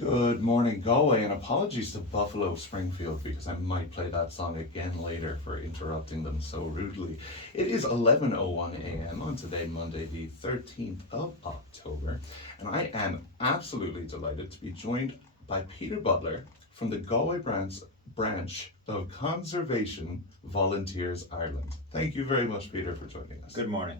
Good morning, Galway, and apologies to Buffalo Springfield because I might play that song again later for interrupting them so rudely. It is 11:01 a.m. on today, Monday, the 13th of October, and I am absolutely delighted to be joined by Peter Butler from the Galway branch of Conservation Volunteers Ireland. Thank you very much, Peter, for joining us. Good morning,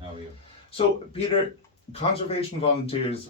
how are you? So, Peter, Conservation Volunteers,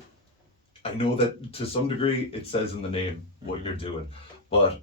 I know that to some degree it says in the name what you're doing, but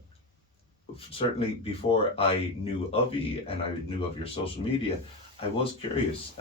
certainly before I knew of you and I knew of your social media, I was curious,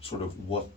sort of what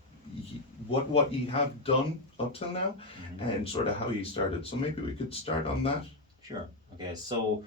you have done up till now, and sort of how you started. So maybe we could start on that. Sure. Okay, so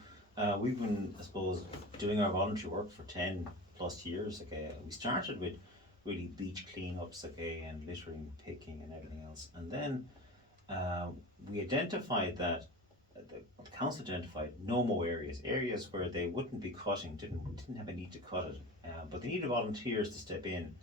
we've been, I suppose, doing our voluntary work for 10 plus years. Okay, we started with really beach cleanups, okay, and littering, picking, and everything else. And then we identified that the council identified no more areas where they wouldn't be cutting, didn't have a need to cut it, but they needed volunteers to step in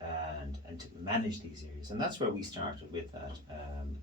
and to manage these areas, and that's where we started with that.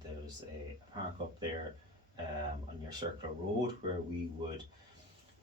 There's a park up there on your circular road where we would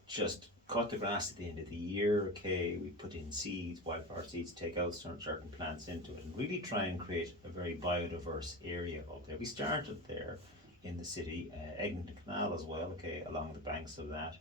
just cut the grass at the end of the year. Okay, we put in seeds, wildflower seeds, take out certain plants into it, and really try and create a very biodiverse area up there. We started there in the city, Eglinton Canal as well, okay, along the banks of that,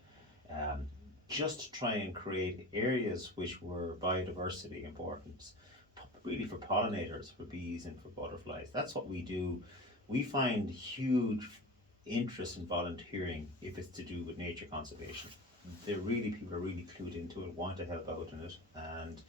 just to try and create areas which were biodiversity important, really for pollinators, for bees and for butterflies. That's what we do. We find huge interest in volunteering if it's to do with nature conservation. People are really clued into it, want to help out in it, and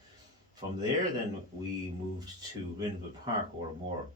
from there then we moved to Rinville Park or more.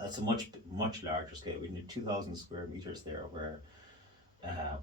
That's a much larger scale. We need 2,000 square meters there, where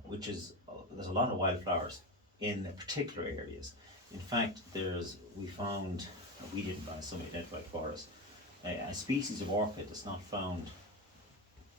which is there's a lot of wildflowers in particular areas. In fact, we found, we didn't find, somebody identified for us, a species of orchid that's not found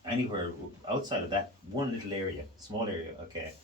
anywhere outside of that one little area, small area, okay,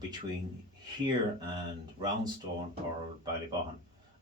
between here and Roundstone or Ballybohan.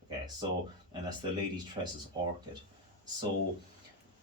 Okay, so, and that's the Lady's Tresses orchid. So,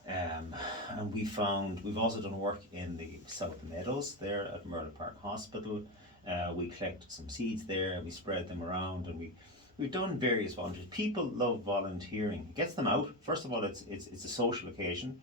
and we've also done work in the South Meadows there at Merle Park Hospital. We collect some seeds there and we spread them around, and we've done various volunteers. People love volunteering. It gets them out. First of all, it's a social occasion.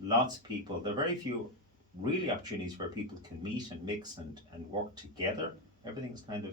Lots of people. There are very few really opportunities where people can meet and mix and work together. Everything's kind of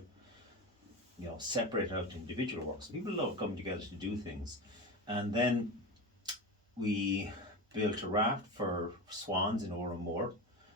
separated out to individual work. So people love coming together to do things. And then we built a raft for swans in Oramore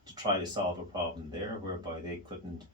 to try to solve a problem there, whereby they couldn't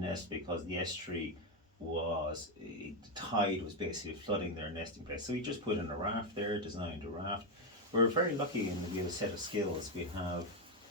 nest because the estuary the tide was basically flooding their nesting place. So we just put in a raft there, designed a raft. We're very lucky in that we have a set of skills. We have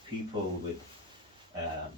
people with, I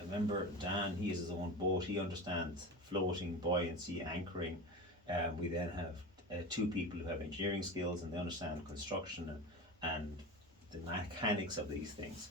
remember Dan, he has his own boat, he understands floating, buoyancy, anchoring. We then have two people who have engineering skills and they understand construction and the mechanics of these things.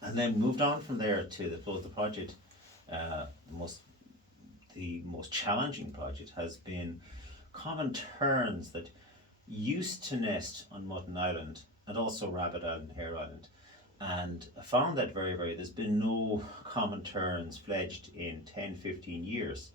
And then moved on from there to the project. The most challenging project has been common terns that used to nest on Mutton Island and also Rabbit Island, Hare Island, and I found that there's been no common terns fledged in 10-15 years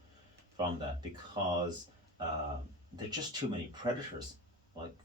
from that, because there are just too many predators. Like,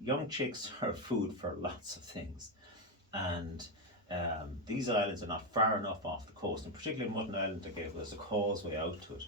young chicks are food for lots of things, and these islands are not far enough off the coast, and particularly Mutton Island, again, there's a causeway out to it.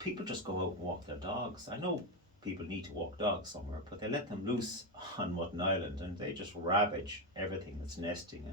People just go out and walk their dogs. I know people need to walk dogs somewhere, but they let them loose on Mutton Island and they just ravage everything that's nesting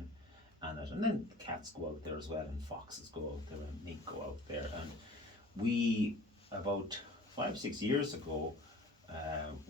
and it. And then the cats go out there as well, and foxes go out there, and mink go out there. And we, about 5-6 years ago,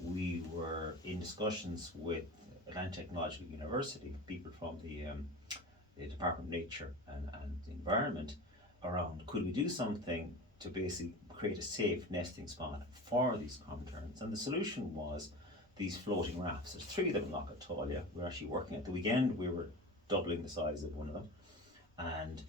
we were in discussions with Atlantic Technological University, people from the Department of Nature and the Environment, around could we do something to basically create a safe nesting spot for these common terns. And the solution was these floating rafts. There's 3 of them in Lochatolia. We're actually working at the weekend. We were doubling the size of one of them, and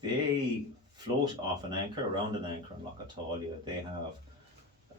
they float off an anchor, around an anchor in Lochatolia. They have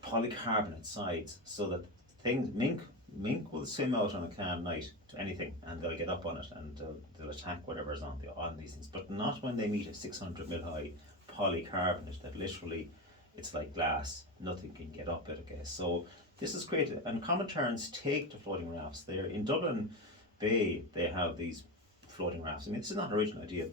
polycarbonate sides so that mink mink will swim out on a calm night to anything, and they'll get up on it and they'll attack whatever's on these things. But not when they meet a 600 mil high polycarbonate that literally it's like glass. Nothing can get up it. Okay, so this is great. And common terns take to floating rafts. They're in Dublin Bay. They have these floating rafts. I mean, this is not an original idea.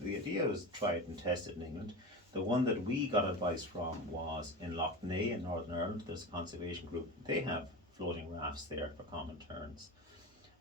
The idea was tried and tested in England. The one that we got advice from was in Lough Neagh in Northern Ireland. There's a conservation group. They have floating rafts there for common terns.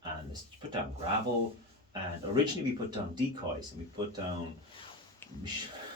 And it's put down gravel. And originally we put down decoys and we put down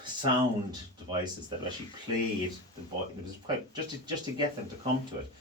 sound devices that actually played the voice. It was quite just to get them to come to it.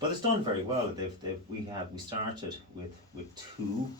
But it's done very well. We started with two.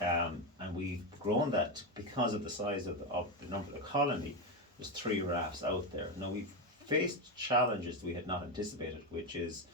And we've grown that because of the size of the number of the colony. There's 3 rafts out there. Now we've faced challenges we had not anticipated, which is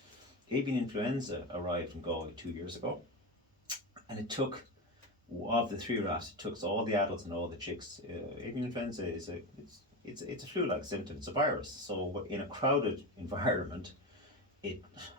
avian influenza arrived in Galway 2 years ago, and it took of the 3 rafts. It took all the adults and all the chicks. Avian influenza is it's a flu-like symptom. It's a virus. So in a crowded environment,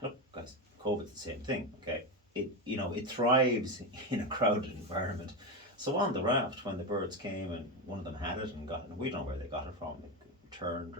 look guys, COVID's the same thing. Okay. It thrives in a crowded environment. So on the raft, when the birds came and one of them had it and got it, and we don't know where they got it from, it returned.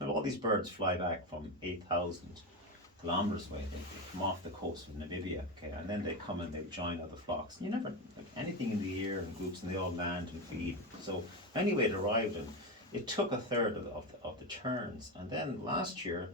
All these birds fly back from 8,000 kilometers away. They come off the coast of Namibia, okay, and then they come and they join other flocks. You never anything in the air in groups, and they all land and feed. So anyway, it arrived, and it took a third of the terns. And then last year,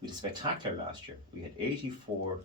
we did spectacular. Last year, we had 84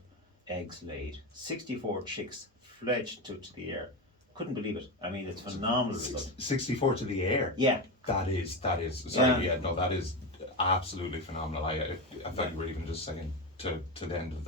eggs laid, 64 chicks fledged to the air. Couldn't believe it. I mean, it's phenomenal result. 64 to the air. Yeah. That is. Sorry, yeah, no, that is absolutely phenomenal. I thought you were even just saying to the end of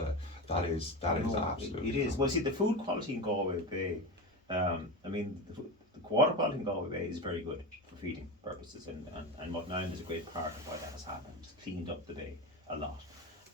that is absolutely. It is. Well, see, the food quality in Galway Bay. I mean, the water quality in Galway Bay is very good for feeding purposes, and Mullen Island is a great part of why that has happened. It's cleaned up the bay a lot,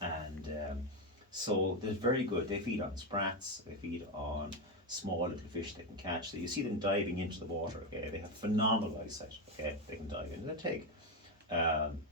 and. So they're very good. They feed on sprats. They feed on small little fish they can catch. So you see them diving into the water. Okay, they have phenomenal eyesight. Okay, they can dive in. They take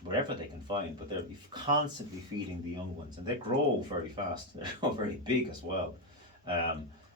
wherever they can find, but they're constantly feeding the young ones, and they grow very fast. They grow very big as well.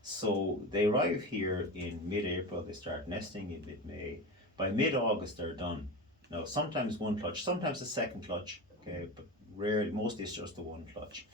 So they arrive here in mid-April. They start nesting in mid-May. By mid-August, they're done. Now, sometimes one clutch, sometimes a second clutch. Okay, but rarely. Mostly it's just the one clutch.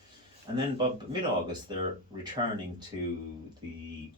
And then by mid-August, they're returning to the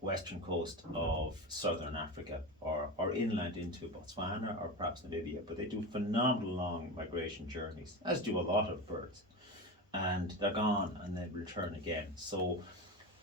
western coast of southern Africa or inland into Botswana or perhaps Namibia. But they do phenomenal long migration journeys, as do a lot of birds. And they're gone and they return again. So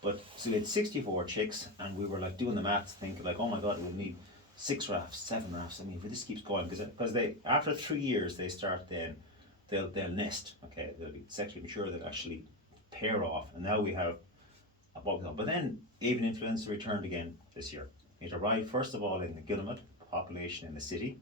we had 64 chicks, and we were like doing the maths, thinking like, oh my God, we'll need 6 rafts, 7 rafts. I mean, if this keeps going, because they after 3 years they start then. They'll nest, okay, they'll be sexually mature, they'll actually pair off, and now we have a bug. But then avian influenza returned again this year. It arrived first of all in the Guillemot population in the city,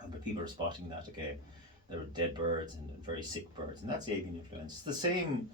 and people are spotting that, okay, there were dead birds and very sick birds, and that's avian influenza. It's the same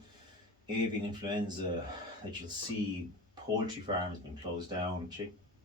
avian influenza that you'll see poultry farms being closed down,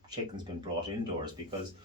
chickens been brought indoors, because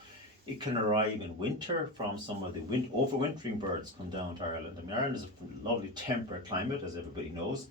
it can arrive in winter from some of the overwintering birds come down to Ireland. I mean, Ireland is a lovely temperate climate, as everybody knows.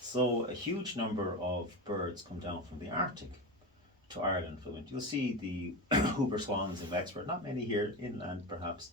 So a huge number of birds come down from the Arctic to Ireland for winter. You'll see the Hooper swans in Wexford, not many here inland perhaps.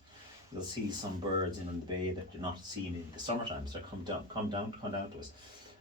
You'll see some birds in the bay that you're not seen in the summertime, so they come down to us.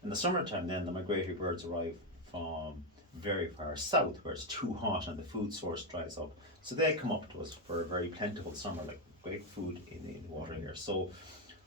In the summertime then, the migratory birds arrive from very far south where it's too hot and the food source dries up. So they come up to us for a very plentiful summer, like great food in the water here.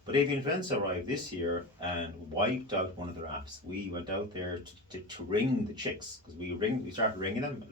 But avian influenza arrived this year and wiped out one of the rafts. We went out there to ring the chicks, because we started ringing them.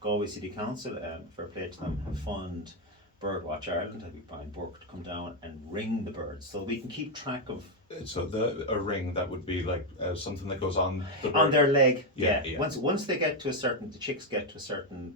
Galway City Council, fair play to them, fund Birdwatch Ireland, had Brian Burke to come down and ring the birds, so we can keep track of. So a ring that would be like something that goes on the bird. On their leg. Yeah. Once they get to a certain, the chicks get to a certain,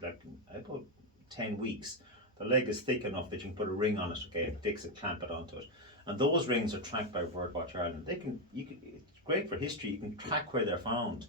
like about 10 weeks, the leg is thick enough that you can put a ring on it, okay, fix it, clamp it onto it, and those rings are tracked by Birdwatch Ireland. It's great for history. You can track where they're found.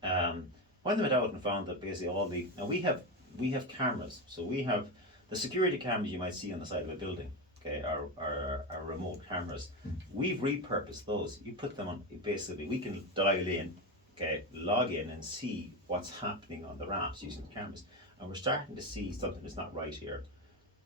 When they went out and found that basically now we have cameras, so we have the security cameras you might see on the side of a building. okay, our remote cameras. We've repurposed those. You put them on, basically, we can dial in, okay, log in and see what's happening on the rafts using the cameras. And we're starting to see something that's not right here.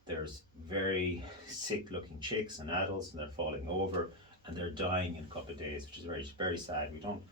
There's very sick looking chicks and adults, and they're falling over and they're dying in a couple of days, which is very, very sad. We don't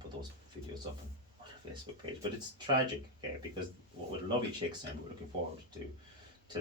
put those videos up on our Facebook page, but it's tragic, okay, because what with lovely chicks, and we're looking forward to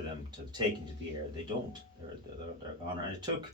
them to taking to the air, they don't. They're gone. And it took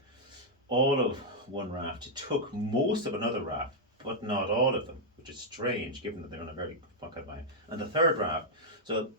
all of one raft. It took most of another raft, but not all of them, which is strange given that they're on a very pocket line. And the third raft, so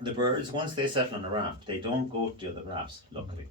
the birds, once they settle on a raft, they don't go to the other rafts, luckily.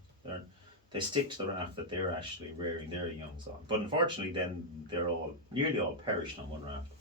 They stick to the raft that they're actually rearing their youngs on. But unfortunately, then they're nearly all perished on one raft.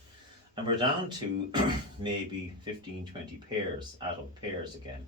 And we're down to maybe 15, 20 pairs, adult pairs again.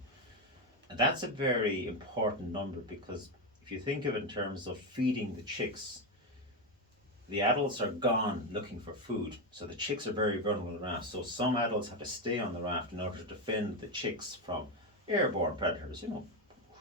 And that's a very important number, because if you think of it in terms of feeding the chicks, the adults are gone looking for food, so the chicks are very vulnerable on the raft. So some adults have to stay on the raft in order to defend the chicks from airborne predators,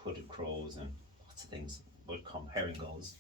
hooded crows and lots of things will come, herring gulls,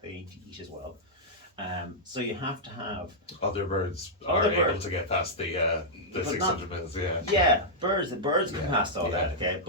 they eat as well. So you have to have other birds are able to get past the 600 mils. Yeah, the birds can pass all that. Okay,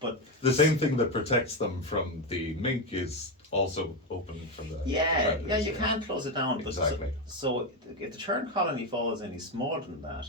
but the same thing that protects them from the mink is also open from the you can't close it down. Exactly. So if the tern colony falls any smaller than that,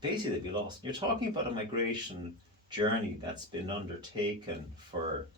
basically they'd be lost. You're talking about a migration journey that's been undertaken for,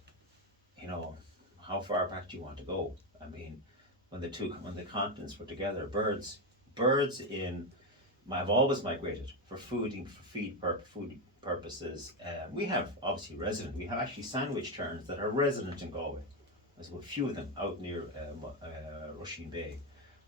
how far back do you want to go? I mean, when the continents were together, birds have always migrated for feed purposes. We have obviously we have actually sandwich terns that are resident in Galway. There's a few of them out near Rushing Bay,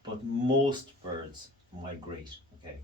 but most birds migrate. Okay,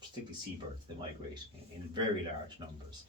particularly seabirds, they migrate in very large numbers.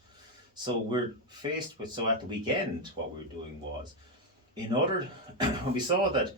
So we're faced with. So at the weekend, what we were doing was, in order when we saw that,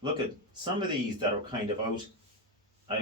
look at some of these that are kind of out,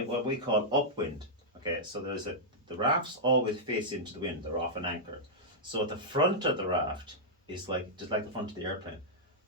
what we call upwind. Okay, so the rafts always face into the wind. They're off an anchor. So at the front of the raft is just like the front of the airplane.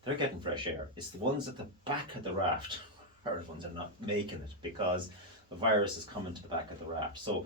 They're getting fresh air. It's the ones at the back of the raft are the ones that are not making it, because the virus is coming to the back of the raft. So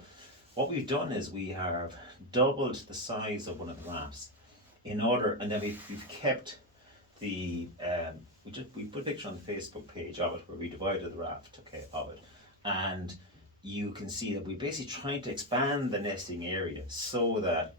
what we've done is we have doubled the size of one of the rafts and then we've kept the we put a picture on the Facebook page of it where we divided the raft, of it, and you can see that we're basically trying to expand the nesting area so that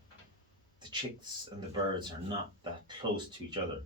the chicks and the birds are not that close to each other.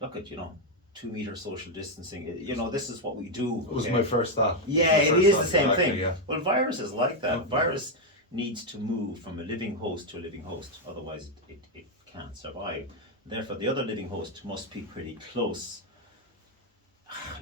Look at 2-meter social distancing. This is what we do. It was my first thought. Yeah, it is the same thing. Yeah. Well, virus is like that. Virus needs to move from a living host to a living host, otherwise it can't survive. Therefore, the other living host must be pretty close.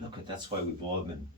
Look, that's why we've all been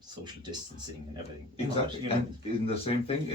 social distancing and everything. Exactly. And in the same thing,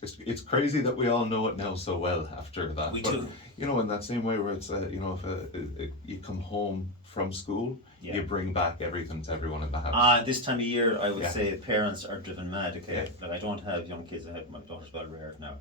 it's crazy that we all know it now so well after that. We do. In that same way where it's if you come home from school, you bring back everything to everyone in the house. This time of year, I would say parents are driven mad. Okay, like I don't have young kids. I have my daughter's well reared now,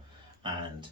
and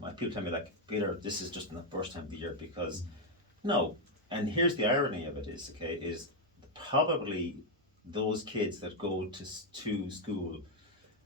my people tell me, like, Peter, this is just not the first time of the year, because no. And here's the irony of it is probably those kids that go to school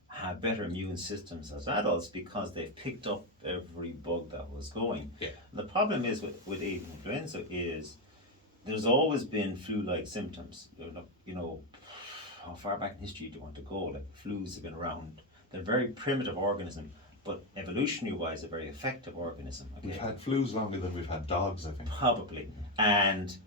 have better immune systems as adults because they've picked up every bug that was going. Yeah. The problem is with avian influenza is there's always been flu-like symptoms. How far back in history do you want to go? Like, flus have been around. They're a very primitive organism, but evolutionary-wise, a very effective organism. Okay? We've had flus longer than we've had dogs, I think. Probably, and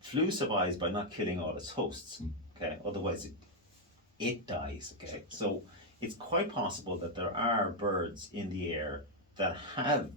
flu survives by not killing all its hosts. Okay, otherwise it dies. Okay, so it's quite possible that there are birds in the air that have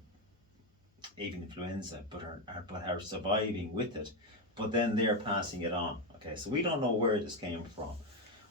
avian influenza, but are surviving with it, but then they're passing it on. Okay, so we don't know where this came from.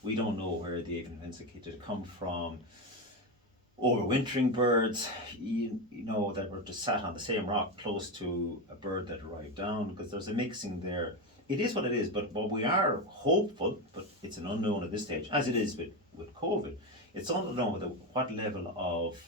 We don't know where the avian influenza did it come from. Overwintering birds, that were just sat on the same rock close to a bird that arrived down, because there's a mixing there. It is what it is, but we are hopeful, but it's an unknown at this stage, as it is with COVID. It's unknown what level of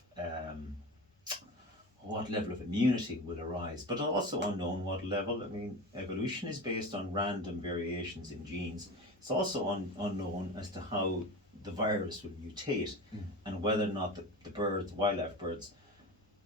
what level of immunity will arise, but also unknown what level. I mean, evolution is based on random variations in genes. It's also unknown as to how the virus will mutate and whether or not the birds, wildlife birds,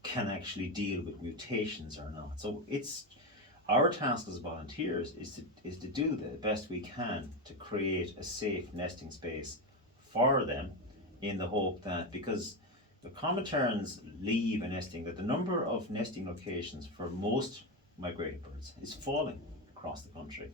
can actually deal with mutations or not. So it's our task as volunteers is to do the best we can to create a safe nesting space for them, in the hope that, because the common terns leave a nesting, that the number of nesting locations for most migratory birds is falling across the country.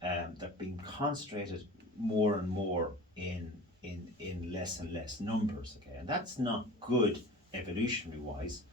They're being concentrated more and more in less and less numbers. Okay, and that's not good evolutionary wise.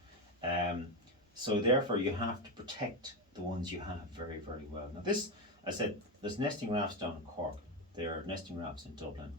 So therefore, you have to protect the ones you have very, very well. Now this, I said, there's nesting rafts down in Cork. There are nesting rafts in Dublin.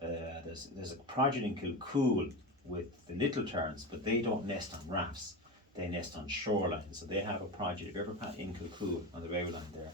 There's a project in Kilcool with the little terns, but they don't nest on rafts. They nest on shoreline. So they have a project. If you ever pass in Kilcool on the railway line there,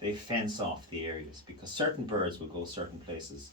they fence off the areas because certain birds will go certain places.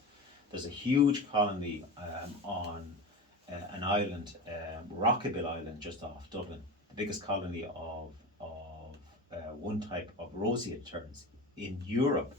There's a huge colony on an island, Rockabill Island, just off Dublin. The biggest colony of one type of roseate terns in Europe.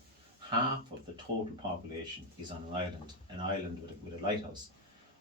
Half of the total population is on an island with a lighthouse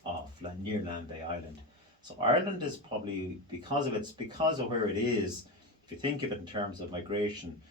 off near Lambay Island. So Ireland is probably, because of where it is, if you think of it in terms of migration,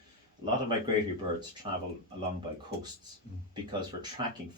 a lot of migratory birds travel along by coasts because for tracking,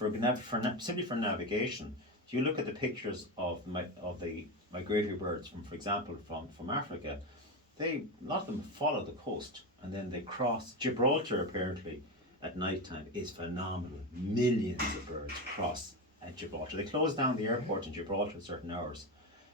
simply for navigation. If you look at the pictures of the migratory birds from, for example, from Africa, a lot of them follow the coast and then they cross. Gibraltar apparently at night time is phenomenal. Millions of birds cross at Gibraltar. They closed down the airport in Gibraltar at certain hours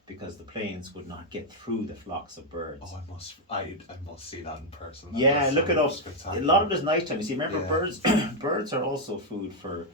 because the planes would not get through the flocks of birds. Oh, I must see that in person. Yeah, look it up. A lot of it is nighttime. You see, remember, birds birds are also food for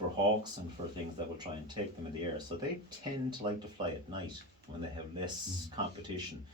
hawks and for things that will try and take them in the air. So they tend to like to fly at night when they have less competition.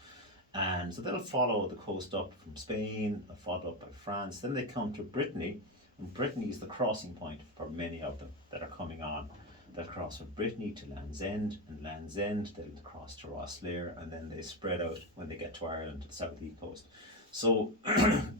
And so they'll follow the coast up from Spain, followed up by France. Then they come to Brittany, and Brittany is the crossing point for many of them that are coming on. They'll cross from Brittany to Land's End, and Land's End they'll cross to Rosslare, and then they spread out when they get to Ireland, to the south east coast. So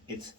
it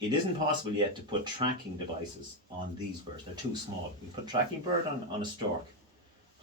isn't possible yet to put tracking devices on these birds. They're too small. You put tracking bird on a stork,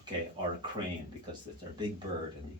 okay, or a crane, because they're a big bird, and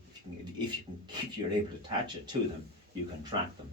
if you're able to attach it to them, you can track them.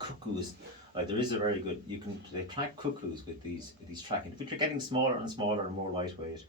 Cuckoos, there is a very good. They track cuckoos with these tracking, which are getting smaller and smaller and more lightweight,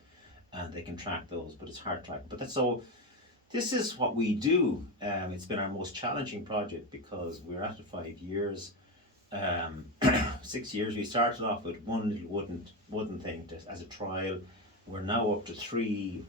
and they can track those, but it's hard tracking. But that's so. This is what we do. It's been our most challenging project because we're at it 5 years. 6 years. We started off with one little wooden thing as a trial. We're now up to 3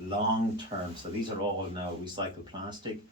long term. So these are all now recycled plastic.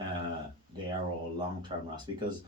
They are all long term rafts because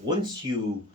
once you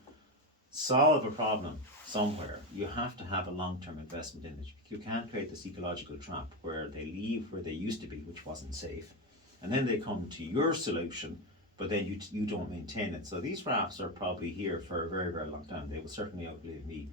solve a problem somewhere, you have to have a long term investment in it. You can't create this ecological trap where they leave where they used to be, which wasn't safe, and then they come to your solution, but then you don't maintain it. So these rafts are probably here for a very, very long time. They will certainly outlive me,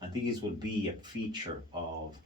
and these will be a feature of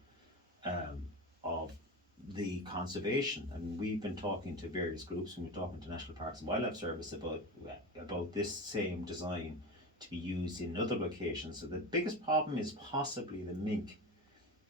the conservation. I mean, we've been talking to various groups, and we're talking to National Parks and Wildlife Service about this same design to be used in other locations. So the biggest problem is possibly the mink.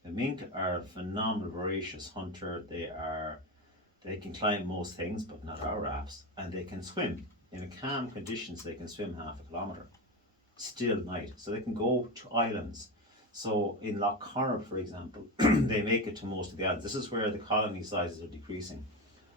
The mink are a phenomenal voracious hunter. They can climb most things, but not our rafts, and they can swim. In calm conditions, they can swim half a kilometre, still night. So they can go to islands. So in Lough Corrib, for example, they make it to most of the islands. This is where the colony sizes are decreasing,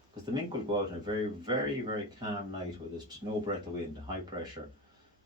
because the mink will go out on a very, very, very calm night where there's no breath of wind, high pressure.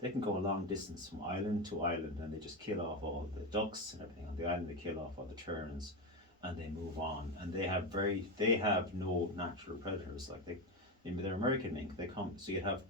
They can go a long distance from island to island, and they just kill off all the ducks and everything on the island. They kill off all the terns, and they move on. And they have no natural predators. They're American mink. They come. So you have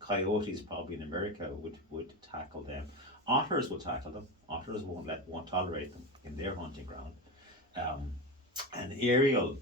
coyotes probably in America would tackle them. Otters will tackle them. Otters won't tolerate them in their hunting ground. And aerial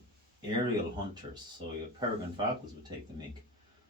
hunters. So your peregrine falcons would take the mink.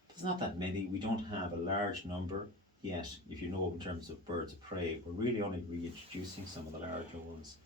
There's not that many. We don't have a large number yet. If you know in terms of birds of prey, we're really only reintroducing some of the larger ones.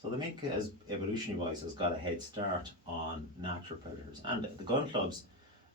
So the mink, as evolutionary wise, has got a head start on natural predators. And the gun clubs,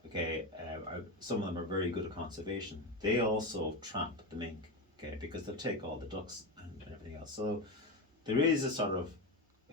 okay, some of them are very good at conservation. They also trap the mink, okay, because they'll take all the ducks and everything else. So there is a sort of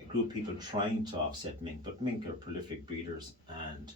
a group of people trying to offset mink, but mink are prolific breeders and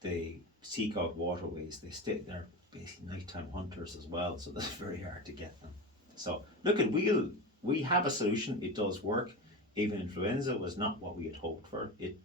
they seek out waterways. They're basically nighttime hunters as well, so that's very hard to get them. So look at we have a solution. It does work. Avian influenza was not what we had hoped for. It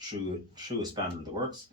threw a spanner in the works.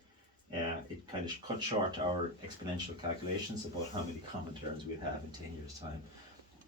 It kind of cut short our exponential calculations about how many common terns we'd have in 10 years' time.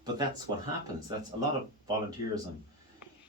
But that's what happens. That's a lot of volunteerism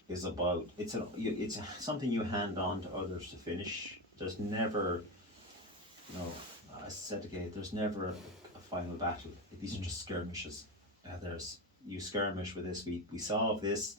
is about. It's something you hand on to others to finish. There's never, I said again, there's never a final battle. These are just skirmishes. You skirmish with this. We solve this,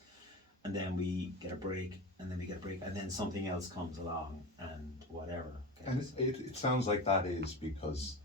and then we get a break, and then we get a break, and then something else comes along, and whatever. Okay. And it sounds like that is because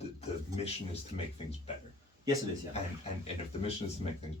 the mission is to make things better. Yes, it is. Yeah. And if the mission is to make things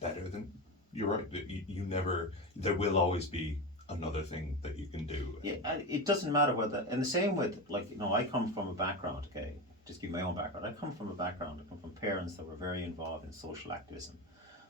better, then you're right. You never. There will always be another thing that you can do. Yeah, it doesn't matter whether. And the same with I come from a background. Okay, just give my own background. I come from parents that were very involved in social activism.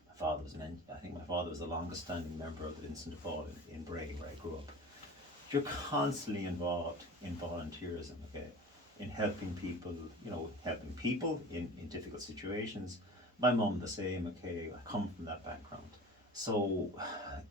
My father was I think my father was the longest standing member of the Vincent de Paul in Bray, where I grew up. You're constantly involved in volunteerism, okay, in helping people, in difficult situations. My mum the same, okay, I come from that background. So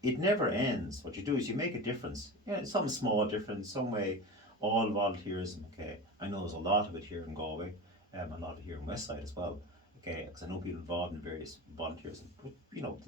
it never ends. What you do is you make a difference. Some small difference, some way, all volunteerism, okay. I know there's a lot of it here in Galway, a lot of it here in Westside as well, okay, because I know people involved in various volunteerism. But,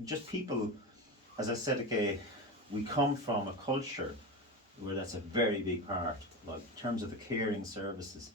just people, as I said, okay, we come from a culture where that's a very big part, like in terms of the caring services,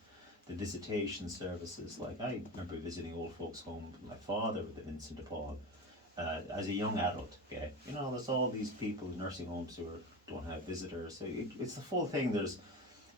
the visitation services. Like I remember visiting old folks' home with my father with the Vincent de Paul as a young adult. Okay, there's all these people in nursing homes who don't have visitors. So it's the full thing. There's,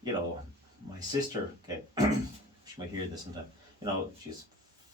my sister. Okay, she might hear this sometime. She's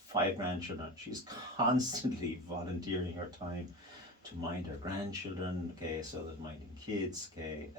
5 grandchildren. She's constantly volunteering her time to mind her grandchildren, okay, so there's minding kids, okay,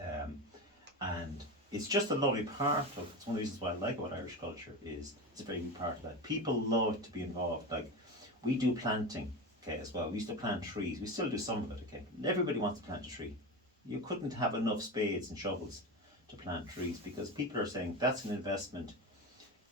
and it's just a lovely part of, it's one of the reasons why I like about Irish culture is it's a very big part of that. People love to be involved, like we do planting, okay, as well. We used to plant trees, we still do some of it, okay. Everybody wants to plant a tree. You couldn't have enough spades and shovels to plant trees because people are saying that's an investment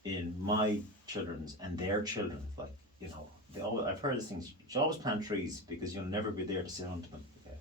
in my children's and their children, like, I've heard these things. You should always plant trees because you'll never be there to sit under them. Okay,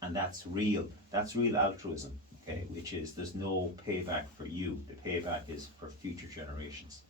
and that's real altruism. Okay, which is there's no payback for you. The payback is for future generations.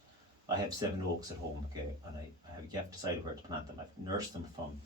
I have 7 oaks at home. Okay, and I have yet decided where to plant them. I've nursed them from,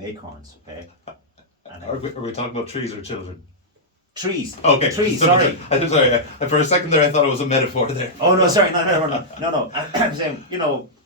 acorns. Okay, and Are we talking about trees or children? Trees. Okay. Trees. So, sorry. I'm sorry. For a second there, I thought it was a metaphor there. Oh no! Sorry. No. I'm saying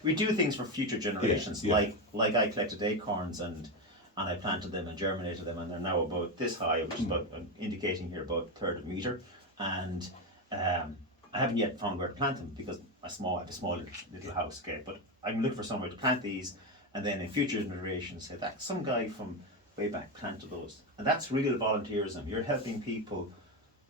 we do things for future generations. Yeah. Like I collected acorns and I planted them and germinated them and they're now about this high, which is about indicating here about a third of a meter. And I haven't yet found where to plant them because I have a small little house. Okay, but I'm looking for somewhere to plant these, and then in future generations say that some guy from way back planted those. And that's real volunteerism. You're helping people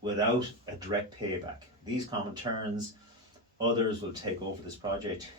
without a direct payback. These common terns, others will take over this project.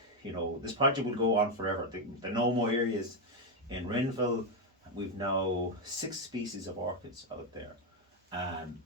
This project will go on forever. The No-Mo areas in Rinville, we've now 6 species of orchids out there. And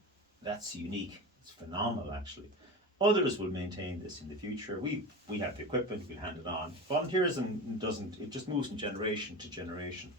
that's unique. It's phenomenal, actually. Others will maintain this in the future. We have the equipment, we'll hand it on. Volunteerism it just moves from generation to generation.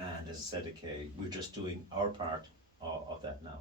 And as I said, okay, we're just doing our part of that now.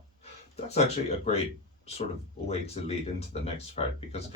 That's actually a great sort of way to lead into the next part because,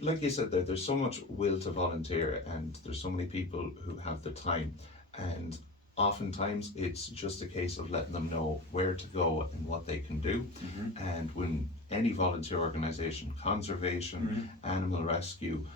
like you said, there's so much will to volunteer and there's so many people who have the time, and oftentimes it's just a case of letting them know where to go and what they can do. Mm-hmm. And when any volunteer organisation, conservation, animal rescue,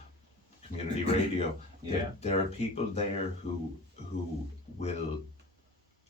community radio, there are people there who will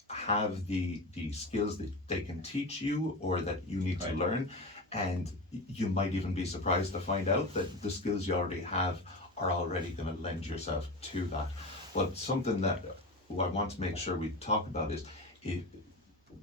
have the skills that they can teach you or that you need to learn, and you might even be surprised to find out that the skills you already have are already going to lend yourself to that. But something that I want to make sure we talk about is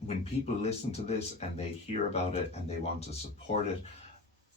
when people listen to this and they hear about it and they want to support it,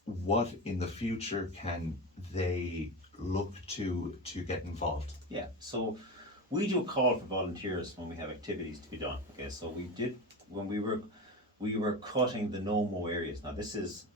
what in the future can they look to get involved? Yeah, so we do a call for volunteers when we have activities to be done. Okay, so we did when we were cutting the no-mow areas. Now this has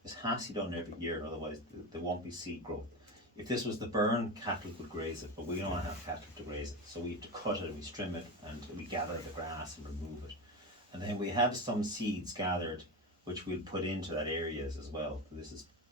to be done every year, otherwise there won't be seed growth. If this was the burn, cattle could graze it, but we don't want to have cattle to graze it. So we have to cut it, we trim it, and we gather the grass and remove it. And then we have some seeds gathered, which we'll put into that areas as well.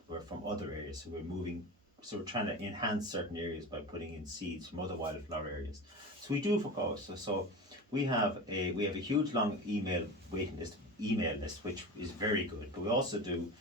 We're from other areas, so we're trying to enhance certain areas by putting in seeds from other wildflower areas. So we do for cause. So we have a huge long email list, which is very good. But we also do.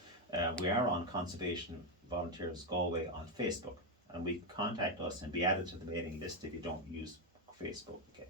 We are on Conservation Volunteers Galway on Facebook, and we contact us and be added to the mailing list if you don't use Facebook. Okay,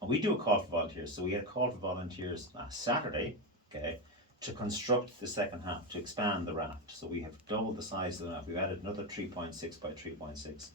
and we do a call for volunteers. So we had a call for volunteers last Saturday. Okay, to construct the second half, to expand the raft. So we have doubled the size of the raft. We've added another 3.6 by 3.6,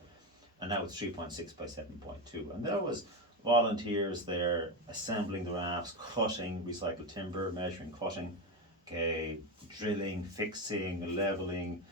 and now it's 3.6 by 7.2. And there was volunteers there assembling the rafts, cutting recycled timber, measuring, cutting, okay, drilling, fixing, leveling,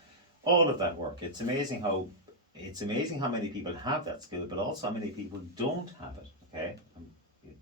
all of that work. It's amazing how many people have that skill, but also how many people don't have it. Okay,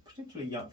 particularly young.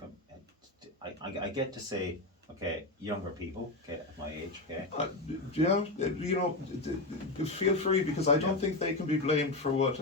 I get to say, okay, younger people, okay, at my age, okay. Yeah, feel free, because I don't think they can be blamed for what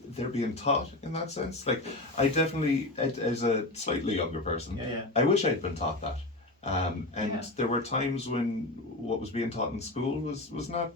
they're being taught in that sense. Like, I definitely, as a slightly younger person, I wish I'd been taught that. There were times when what was being taught in school was not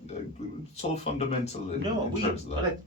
so fundamental in terms of that.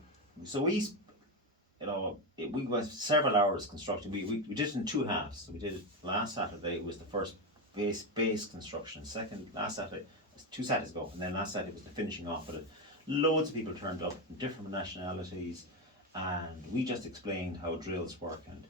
We went several hours constructing. We did it in two halves. So we did it last Saturday. It was the first base construction. Last Saturday, 2 Saturdays ago, and then last Saturday was the finishing off of it. Loads of people turned up from different nationalities, and we just explained how drills work and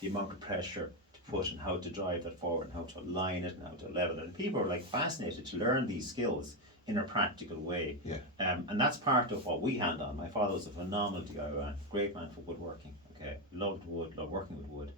the amount of pressure to put and how to drive it forward and how to align it and how to level it. And people were like fascinated to learn these skills in a practical way. Yeah. And that's part of what we hand on. My father was a phenomenal DIY, great man for woodworking. Okay, loved wood, loved working with wood.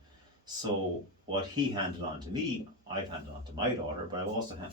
So what he handed on to me, I've handed on to my daughter, but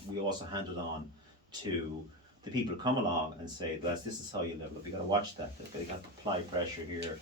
we also handed on to the people who come along and say, "Lads, this is how you level up. You got to watch that. They got to apply pressure here.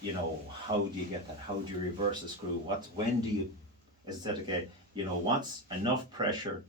You know, how do you get that? How do you reverse a screw? When do you, as I said, okay, what's enough pressure,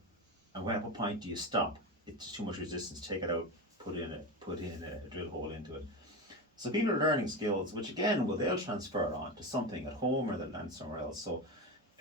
and at what point do you stop? It's too much resistance. Take it out. Put in a drill hole into it." So people are learning skills, which again, they'll transfer on to something at home or they'll learn somewhere else. So,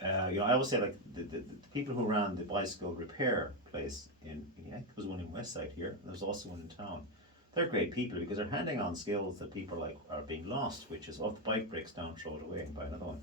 I always say, like, the people who ran the bicycle repair place there was one in Westside here, and there's also one in town. They're great people because they're handing on skills that people are being lost, which is, if the bike breaks down, throw it away and buy another one.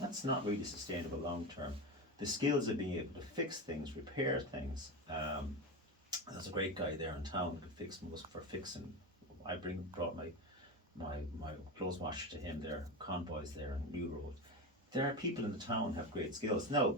That's not really sustainable long term. The skills of being able to fix things, repair things. There's a great guy there in town who could fix most for fixing. I brought my clothes washer to him there, convoys there on New Road. There are people in the town who have great skills. Now,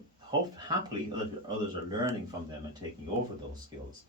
happily, others are learning from them and taking over those skills.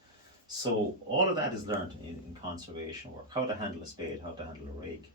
So all of that is learned in conservation work. How to handle a spade, how to handle a rake.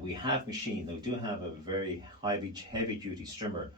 We have machines. We do have a very heavy duty strimmer.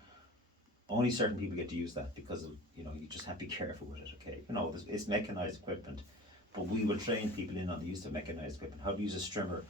Only certain people get to use that because you just have to be careful with it. Okay, it's mechanized equipment, but we will train people in on the use of mechanized equipment. How to use a strimmer,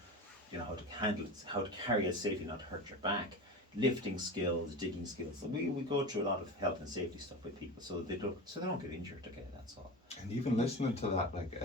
how to handle it, how to carry it safely, not to hurt your back. Lifting skills, digging skills. So we go through a lot of health and safety stuff with people, so they don't get injured. Okay, that's all. And even listening to that, like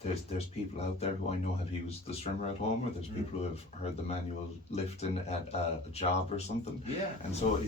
there's people out there who I know have used the strimmer at home, or there's people who have heard the manual lifting at a job or something. Yeah. And so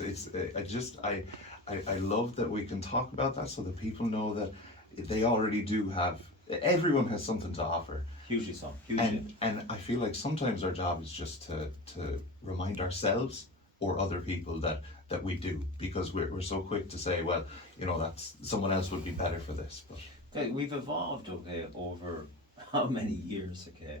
I love that we can talk about that, so that people know that they already do have. Everyone has something to offer. Hugely so. And I feel like sometimes our job is just to remind ourselves or other people that we do, because we're so quick to say, well, that's someone else would be better for this. But okay, we've evolved over how many years? Okay,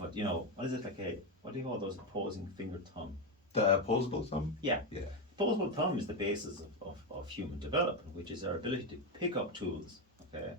but what is it like? What do you call those opposing finger thumb? The opposable thumb. Yeah. Yeah. Opposable thumb is the basis of human development, which is our ability to pick up tools, okay,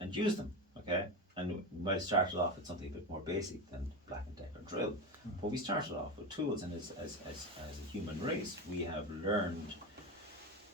and use them, okay. And we might have started off with something a bit more basic than Black & Decker drill, but we started off with tools, and as a human race, we have learned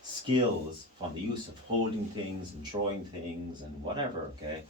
skills from the use of holding things and throwing things and whatever. Okay,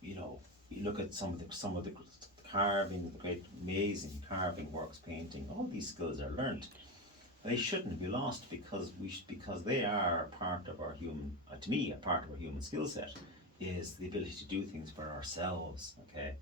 you know, you look at some of the carving, the great amazing carving works, painting. All these skills are learnt. They shouldn't be lost because because they are part of our human. To me, a part of our human skill set is the ability to do things for ourselves. Okay,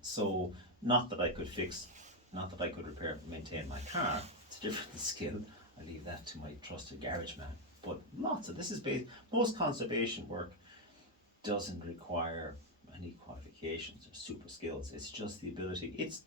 so not that I could fix, not that I could repair, maintain my car. It's a different skill. I leave that to my trusted garage man. But lots of this is based. Most conservation work doesn't require any qualifications or super skills. It's just the ability. It's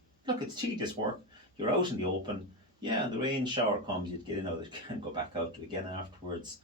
tedious work. You're out in the open. Yeah, and the rain shower comes. You'd get in out. You can go back out again afterwards.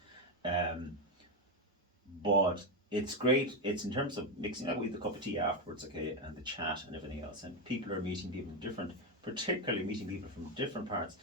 But it's great. It's in terms of mixing up with the cup of tea afterwards, okay, and the chat and everything else. And people are meeting people from different, particularly meeting people from different parts.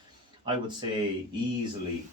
I would say easily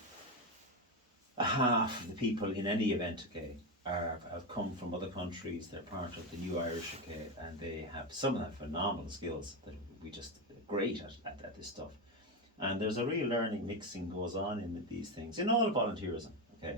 half of the people in any event, okay, have come from other countries. They're part of the New Irish, okay, and they have some of them phenomenal skills that we just great at this stuff. And there's a real learning, mixing goes on in these things in all volunteerism, okay.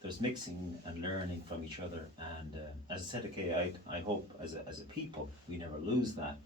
There's mixing and learning from each other, and as I said, okay, I hope as a people we never lose that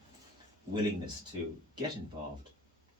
willingness to get involved,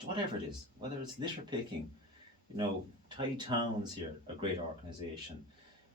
whatever it is, whether it's litter picking, you know, Tidy Towns here, a great organisation,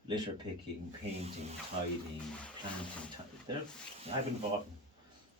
litter picking, painting, tidying, planting. I've been involved.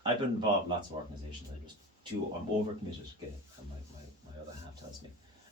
I've been involved in lots of organisations. I'm overcommitted. Okay, and my other half tells me,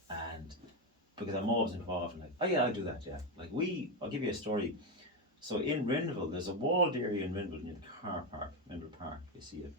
and because I'm always involved in like, oh yeah, I'll do that. Yeah, like I'll give you a story. So in Rindville, there's a walled area in Rindville near the car park, Rindville Park. You see it.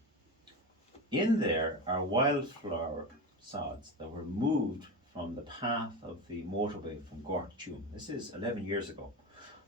In there are wildflower sods that were moved from the path of the motorway from Cork to Tuam. This is 11 years ago.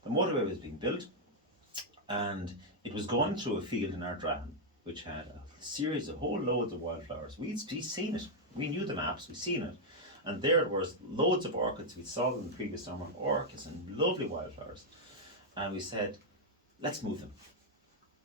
The motorway was being built, and it was going through a field in Ardran, which had a series of whole loads of wildflowers. We'd seen it. We knew the maps. We'd seen it. And there it was, loads of orchids. We saw them the previous summer, orchids and lovely wildflowers. And we said, let's move them.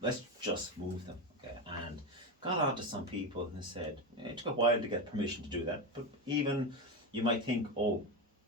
Let's just move them. Okay. And got on to some people and said, it took a while to get permission to do that. But even you might think, oh,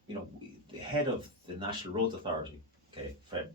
you know, the head of the National Roads Authority, okay, Fred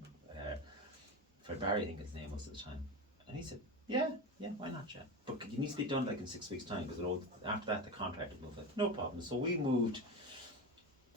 Barry, I think his name was at the time. And he said, yeah, why not, yeah. But it needs to be done like in 6 weeks' time, because after that the contract would move. Like, no problem. So we moved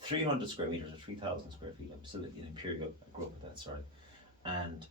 300 square meters or 3,000 square feet. I'm still in Imperial, I grew up with that, sorry. And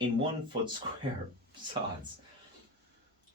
in 1 foot square sods,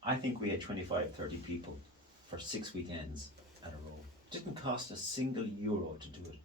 I think we had 25, 30 people for 6 weekends at a row. It didn't cost a single euro to do it.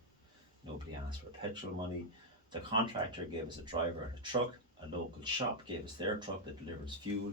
Nobody asked for petrol money. The contractor gave us a driver and a truck. A local shop gave us their truck that delivers fuel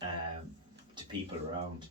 to people around.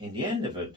In the end of it,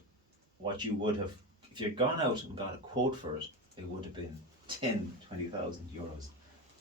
what you would have, if you'd gone out and got a quote for it, it would have been 10, 20,000 euros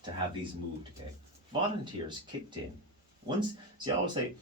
to have these moved. Okay, volunteers kicked in. Once, see, I always say,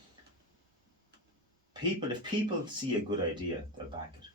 if people see a good idea, they'll back it,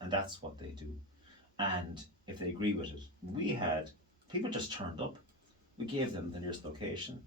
and that's what they do. And if they agree with it, we had people just turned up. We gave them the nearest location.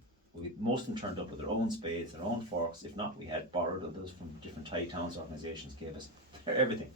Most of them turned up with their own spades, their own forks. If not, we had borrowed others from different Tidy Towns organisations, gave us everything.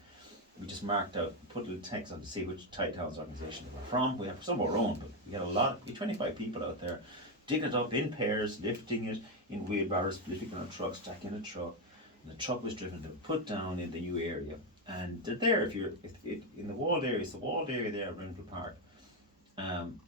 We just marked out, put little text on to see which Tidy Towns organisation they were from. We have some of our own, but we had we had 25 people out there digging it up in pairs, lifting it in wheelbarrows, lifting it on a truck, stacking a truck. And the truck was driven to put down in the new area. And they're there in the walled area, it's the walled area there at Rindville Park.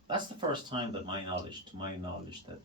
That's the first time that to my knowledge, that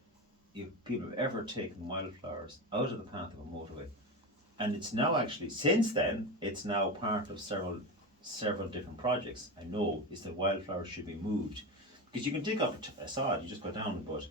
people have ever taken wildflowers out of the path of a motorway. And it's now actually, since then, it's now part of several different projects. I know is that wildflowers should be moved. Because you can dig up a sod, you just go down, but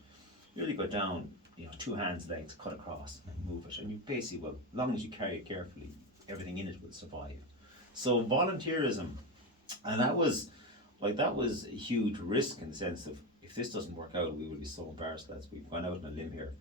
you really go down, 2 hands lengths, cut across and move it. And you basically, well, as long as you carry it carefully, everything in it will survive. So volunteerism, and that was a huge risk in the sense of, if this doesn't work out, we will be so embarrassed. We've gone out on a limb here.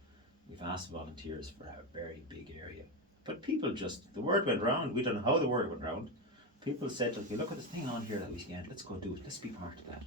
We've asked volunteers for a very big area. But people the word went round. We don't know how the word went round. People said, okay, look at this thing on here that weekend. Let's go do it. Let's be part of that.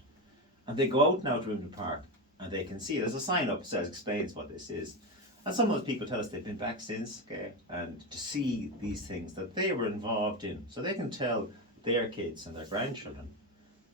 And they go out now to Rindville Park, and they can see, there's a sign up that explains what this is. And some of those people tell us they've been back since, okay, and to see these things that they were involved in, so they can tell their kids and their grandchildren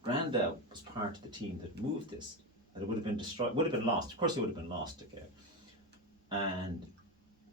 Granda was part of the team that moved this, and it would have been destroyed, would have been lost. Of course, it would have been lost, okay. And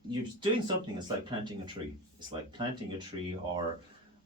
you're doing something. It's like planting a tree. It's like planting a tree, or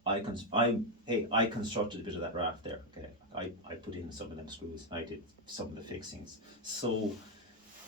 I constructed a bit of that raft there. Okay, I put in some of them screws. I did some of the fixings. So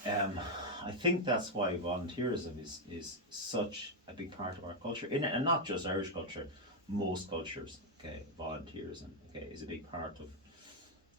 I think that's why volunteerism is such a big part of our culture, and not just Irish culture. Most cultures, okay, volunteerism, okay, is a big part of.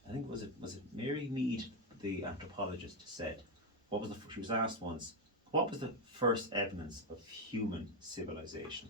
I think was it Mary Mead, the anthropologist, said, what was she was asked once, what was the first evidence of human civilization?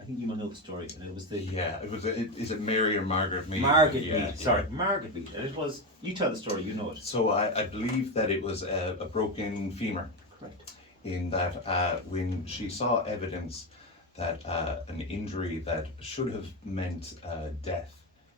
I think you might know the story, and it was the Is it Mary or Margaret Mead? Margaret Mead. Sorry, Margaret Mead, and it was. You tell the story. You know it. So I believe that it was a broken femur. Correct. In that when she saw evidence that an injury that should have meant death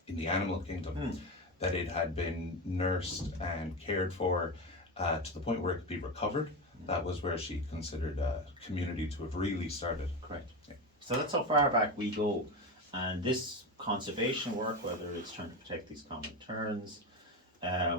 in the animal kingdom, that it had been nursed and cared for to the point where it could be recovered. That was where she considered community to have really started. Correct. Yeah. So that's how far back we go. And this conservation work, whether it's trying to protect these common terns,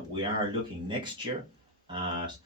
we are looking next year at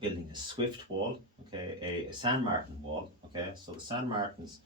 building a swift wall, okay, a San Martin wall, okay. So the San Martins,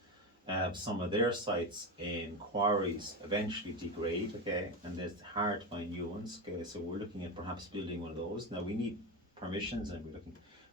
some of their sites in quarries eventually degrade, okay, and it's hard to find new ones, okay. So we're looking at perhaps building one of those. Now we need permissions, and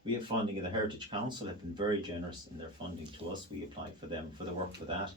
we have funding of the Heritage Council, have been very generous in their funding to us. We applied for them for the work for that.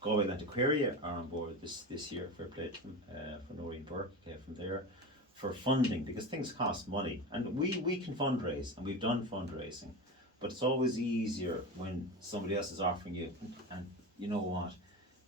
Galway Antiquaria are on board this year, fair play to them, for Noreen Burke, from there, for funding, because things cost money, and we can fundraise, and we've done fundraising, but it's always easier when somebody else is offering you, and you know what,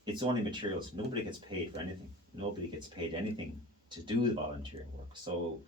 it's only materials. Nobody gets paid for anything. Nobody gets paid anything to do the volunteering work. So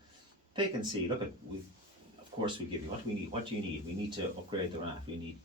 they can see, look, of course we give you, what do we need? What do you need? We need to upgrade the raft. We need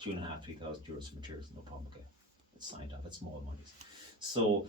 2,500 to 3,000 euros for materials. No problem, okay. It's signed off, it's small monies. So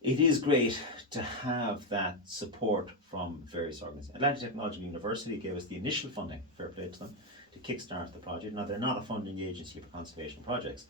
it is great to have that support from various organisations. Atlantic Technological University gave us the initial funding, fair play to them, to kickstart the project. Now they're not a funding agency for conservation projects,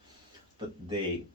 but they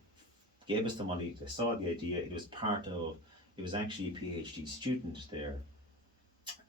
gave us the money, they saw the idea, it was actually a PhD student there,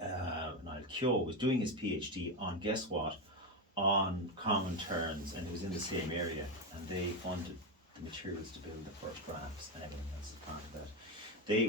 Niall Keogh, was doing his PhD on, guess what, on common terns, and it was in the same area, and they funded the materials to build the first rafts and everything else as part of that.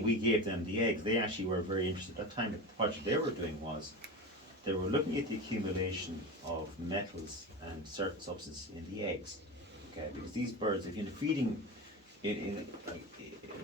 We gave them the eggs. They actually were very interested at that time. The project they were doing was they were looking at the accumulation of metals and certain substances in the eggs. Okay, because these birds, if you're feeding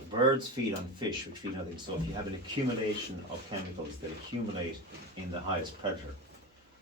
birds feed on fish, which feed on things. So if you have an accumulation of chemicals that accumulate in the highest predator,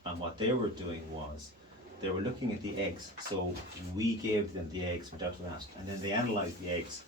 and what they were doing was they were looking at the eggs. So we gave them the eggs without that, and then they analysed the eggs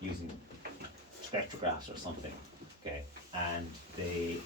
using spectrographs or something. Okay, and they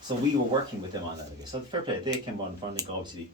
so we were working with them on that. Okay, so the fair play, they came on funding. Obviously,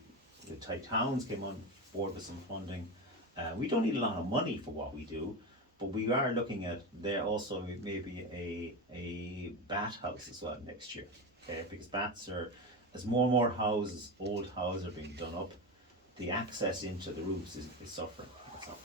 the Thai towns came on board with some funding. We don't need a lot of money for what we do, but we are looking at there also maybe a bat house as well next year. Okay, because bats are, as more and more houses, old houses are being done up, the access into the roofs is suffering. That's all.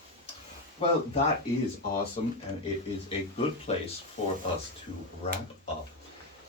Well, that is awesome, and it is a good place for us to wrap up.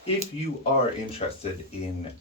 If you are interested in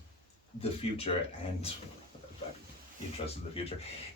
the future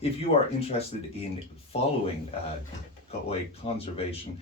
if you are interested in following Galway Conservation,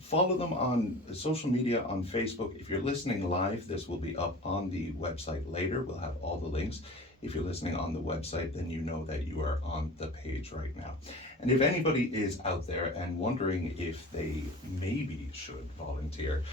follow them on social media, on Facebook. If you're listening live, this will be up on the website later. We'll have all the links. If you're listening on the website, then you know that you are on the page right now. And if anybody is out there and wondering if they maybe should volunteer,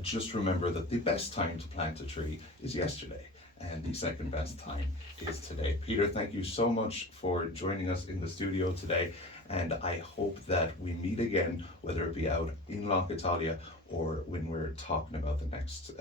just remember that the best time to plant a tree is yesterday, and the second best time is today. Peter, thank you so much for joining us in the studio today, and I hope that we meet again, whether it be out in Loch Italia or when we're talking about the next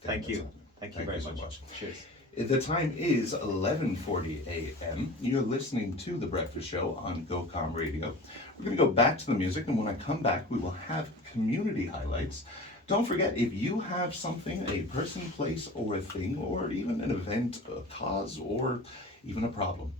Thank you. Thank you very much. Cheers. The time is 11:40 a.m. You're listening to The Breakfast Show on GoCom Radio. We're going to go back to the music, and when I come back, we will have community highlights. Don't forget, if you have something, a person, place, or a thing, or even an event, a cause, or even a problem,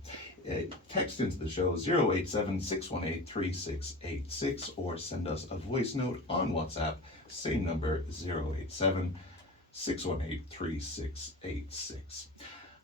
text into the show 087-618-3686 or send us a voice note on WhatsApp, same number 087-618-3686.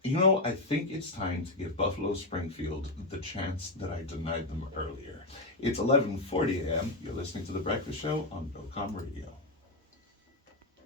You know, I think it's time to give Buffalo Springfield the chance that I denied them earlier. It's 11:40 a.m. You're listening to The Breakfast Show on BOCOM Radio.